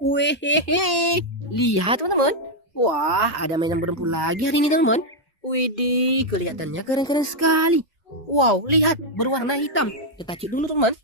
Wehehe, lihat teman-teman. Wah, ada mainan berempur lagi hari ini teman-teman. Widih, kelihatannya keren-keren sekali. Wow, lihat berwarna hitam. Kita cek dulu teman.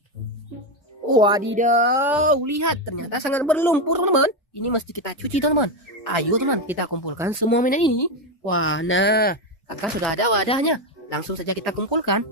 Wadidaw, lihat ternyata sangat berlumpur teman-teman. Ini mesti kita cuci teman-teman. Ayo teman, kita kumpulkan semua mainan ini. Wah, nah, kakak sudah ada wadahnya. Langsung saja kita kumpulkan.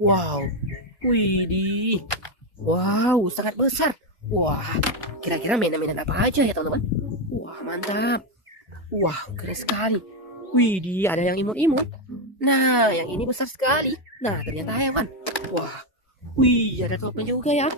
Wow, widih. Wow, sangat besar. Wah, kira-kira mainan-mainan apa aja ya teman-teman? Wah, mantap. Wah, keren sekali. Widih, ada yang imut-imut. Nah, yang ini besar sekali. Nah, ternyata hewan. Wah, wih, ada topeng juga ya.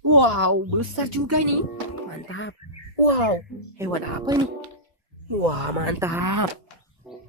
Wow, besar juga ini. Mantap. Wow, hewan apa ini? Wah, mantap.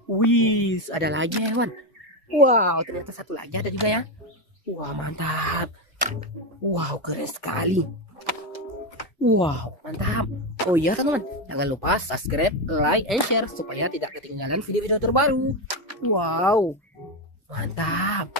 Wih, ada lagi hewan. Wow, ternyata satu lagi ada juga ya. Wah, mantap. Wow, keren sekali. Wow, mantap. Oh iya teman-teman, jangan lupa subscribe, like, and share supaya tidak ketinggalan video-video terbaru. Wow, mantap.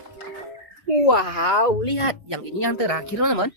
Wow, lihat yang ini yang terakhir teman-teman.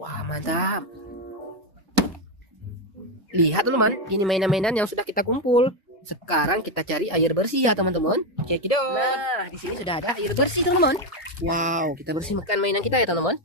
Wah, mantap. Lihat teman-teman, ini mainan-mainan yang sudah kita kumpul. Sekarang kita cari air bersih ya teman-teman. Cekidot. Nah, di sini sudah ada air bersih teman-teman. Wow, kita bersihkan mainan kita ya teman-teman.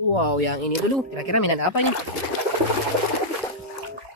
Wow, yang ini dulu. Kira-kira mainan apa ini?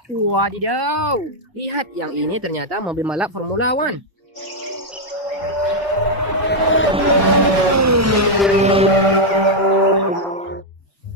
Wadidaw, lihat yang ini ternyata mobil balap Formula One.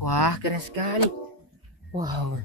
Wah, keren sekali. Wow,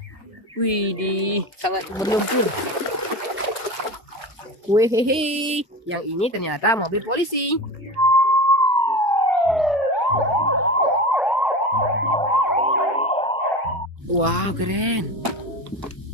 widih, sangat berlumpur. Wehehe, yang ini ternyata mobil polisi. Wow, keren.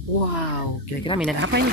Wow, kira-kira mainan apa ini?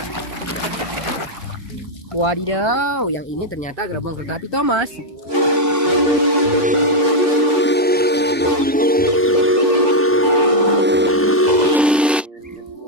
Wadidaw, yang ini ternyata gerbong kereta api Thomas.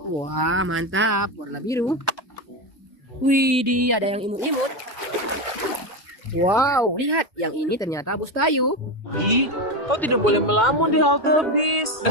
Wah, mantap, warna biru. Widih, ada yang imut-imut. Wow, lihat, yang ini ternyata bus kayu. Ih, kau tidak boleh melamun di halte bis.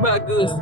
Bagus.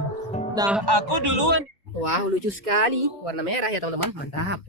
Nah, aku duluan. Wah, lucu sekali. Warna merah ya teman-teman, mantap.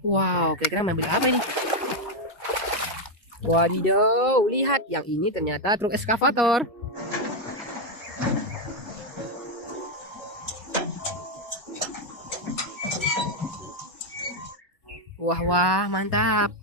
Wow, kira-kira mobil apa ini? Wadidaw, lihat, yang ini ternyata truk eskavator. Wah, wah, mantap.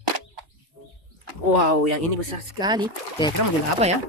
Wow, yang ini besar sekali. Kira-kira mobil apa ya?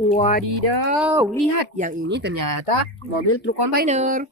Wadidaw, lihat, yang ini ternyata mobil truk kontainer.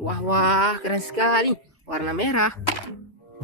Wah, wah, keren sekali. Warna merah.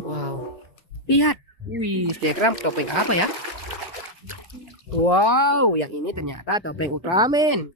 Wow, lihat. Wih, kira-kira topeng apa ya? Wow, yang ini ternyata topeng Ultraman.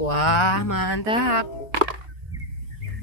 Wah, mantap.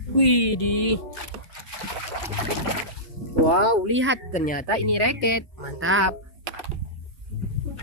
Widih. Wow, lihat ternyata ini raket. Mantap.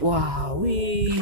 Wow, wih.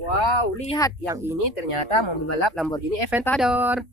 Wow, lihat yang ini ternyata mobil balap Lamborghini Aventador.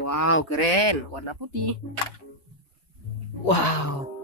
Wow, keren. Warna putih. Wow.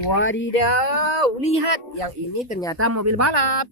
Wadidaw, lihat yang ini ternyata mobil balap.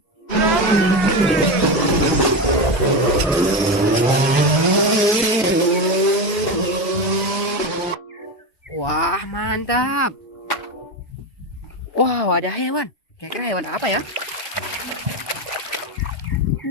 Wah, mantap. Wow, ada hewan. Kira-kira hewan apa ya?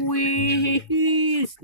Wih,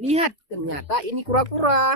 lihat ternyata ini kura-kura.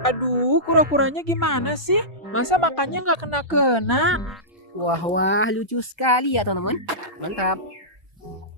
Aduh, kura-kuranya gimana sih? Masa makannya nggak kena-kena? Wah, wah, lucu sekali ya teman-teman. Mantap.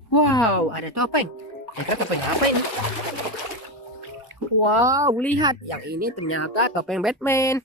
Wow, ada topeng. Kira-kira topeng apa ini? Wow, lihat. Yang ini ternyata topeng Batman.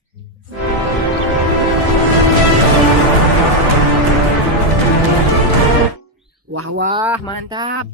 Wah, wah, mantap.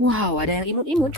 Wow, ada yang imut-imut.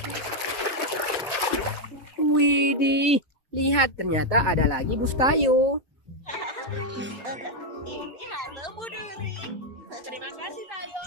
Widih, lihat ternyata ada lagi bus kayu. Terima kasih, Tayo.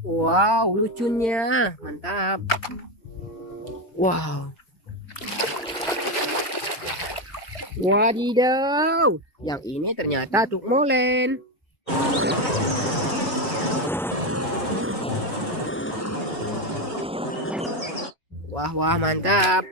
Wow, lucunya. Mantap. Wow. Wadidaw. Yang ini ternyata truk molen. Wah, wah, mantap.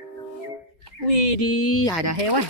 Widih, ada hewan.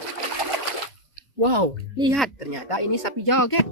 Wow, lihat, ternyata ini sapi joget.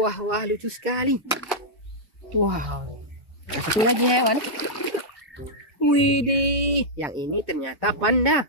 Wah, wah, lucu sekali. Wow, satu lagi hewan. Widih, yang ini ternyata panda.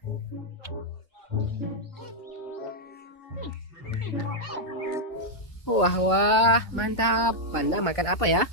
Wah, wah, mantap. Panda makan apa ya?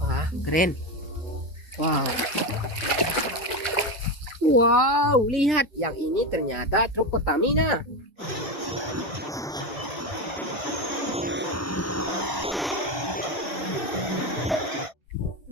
Wah, keren. Wow. Wow, lihat. Yang ini ternyata truk Pertamina.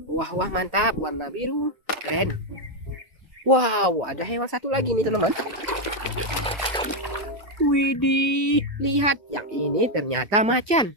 Wah, wah, mantap. Warna biru. Keren. Wow, ada hewan satu lagi nih, teman-teman. Widih, lihat. Yang ini ternyata macan.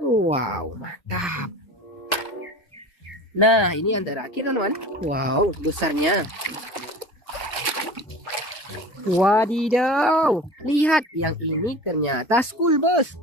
Wow, mantap. Nah, ini yang terakhir, teman-teman. Wow, besarnya. Wadidaw, lihat. Yang ini ternyata school bus.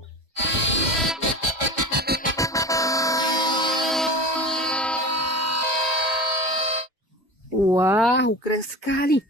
Wow, keren sekali.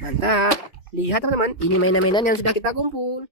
Mantap. Lihat, teman-teman. Ini mainan-mainan yang sudah kita kumpul.